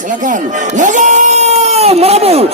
silakan. Legong Merabu,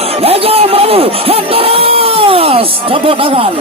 terus tepuk tangan.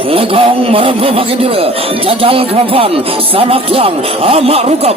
Legong Merabu pakai diri, jajal kemampuan, sanak yang amak rukap,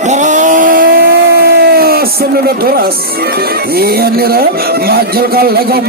terus sebelum terus. Iya nira, majulkan Legong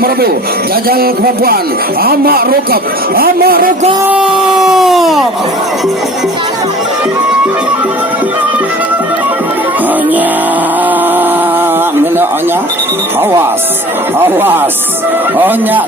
Merabu, jajal kemampuan, amak rukap. Onya, awas, onya,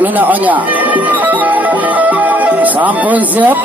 sampun siap.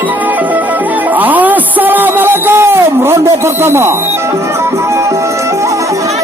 Assalamualaikum, ronde pertama.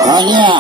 Onya,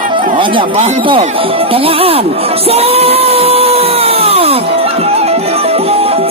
bantu, tengahan, siap.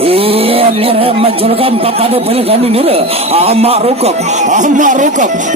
Iya nira menjulkan papadu pilihan nira, amak rukap,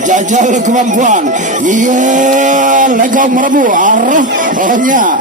jajal kemampuan. Iya Legong Merabu, arah, onya,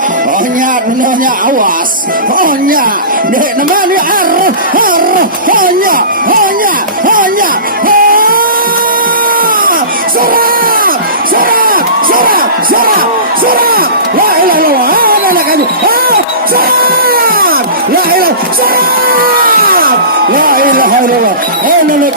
awas, onya, dek namanya arah, onya, serap, la ilaha illallah, la ilaha illallah,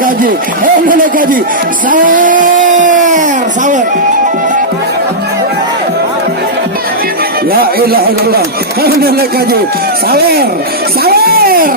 kaji, sawer. La ilaha illallah, kaji,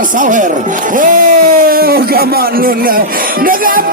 sawer. Oh, gaman nuna, negam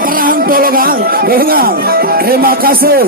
perang, tolongan. Terima kasih,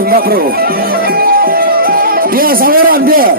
Mbak Bro. Dia saweran dia.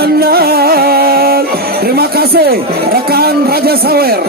Anak, terima kasih rekan Raja Sawer.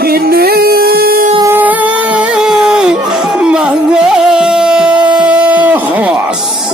Ini mangga hoas.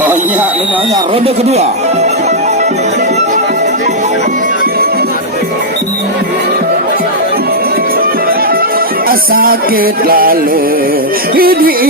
Banyak ronde kedua. Sakit lalu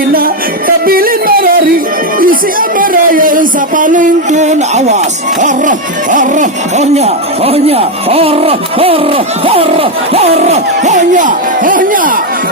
ina kabilin marari isi amaraya sapaling tun awas onya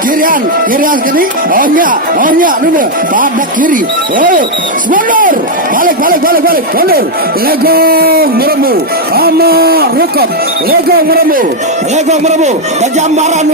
kirian kini onya dulu pada kiri mundur balik mundur Legong Merabu ama rukap Legong Merabu Bajambaran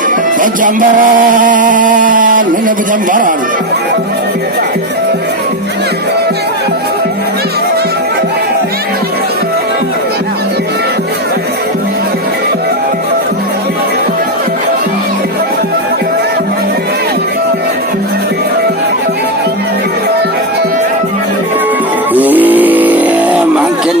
makin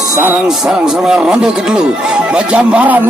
sarang sama ronde kedua. Bajambaran.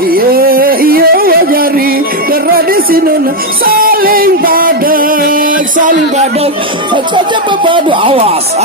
Iya jari tradisi nuna saling badak saja pepadu awas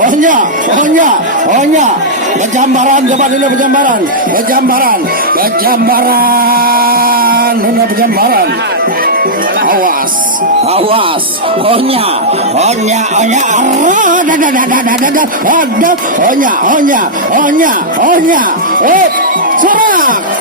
onya Bajambaran coba dulu bajambaran awas onya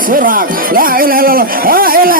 serak la ilaha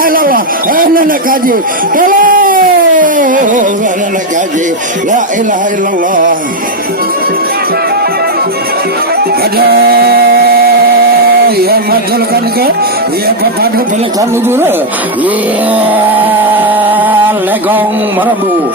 illallah nenek kaji tolong nenek kaji la ilaha illallah ada yang majalkan ke ya papadu pelekan dulu ya Legong Merabu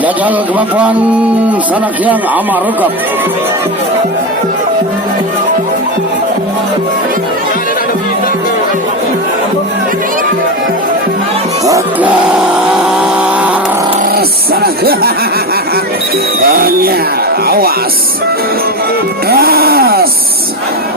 jajal kemampuan sanak yang amarukap hanya awas gas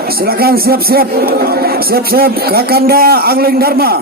silakan siap Kakanda Angling Dharma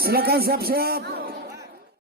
silakan siap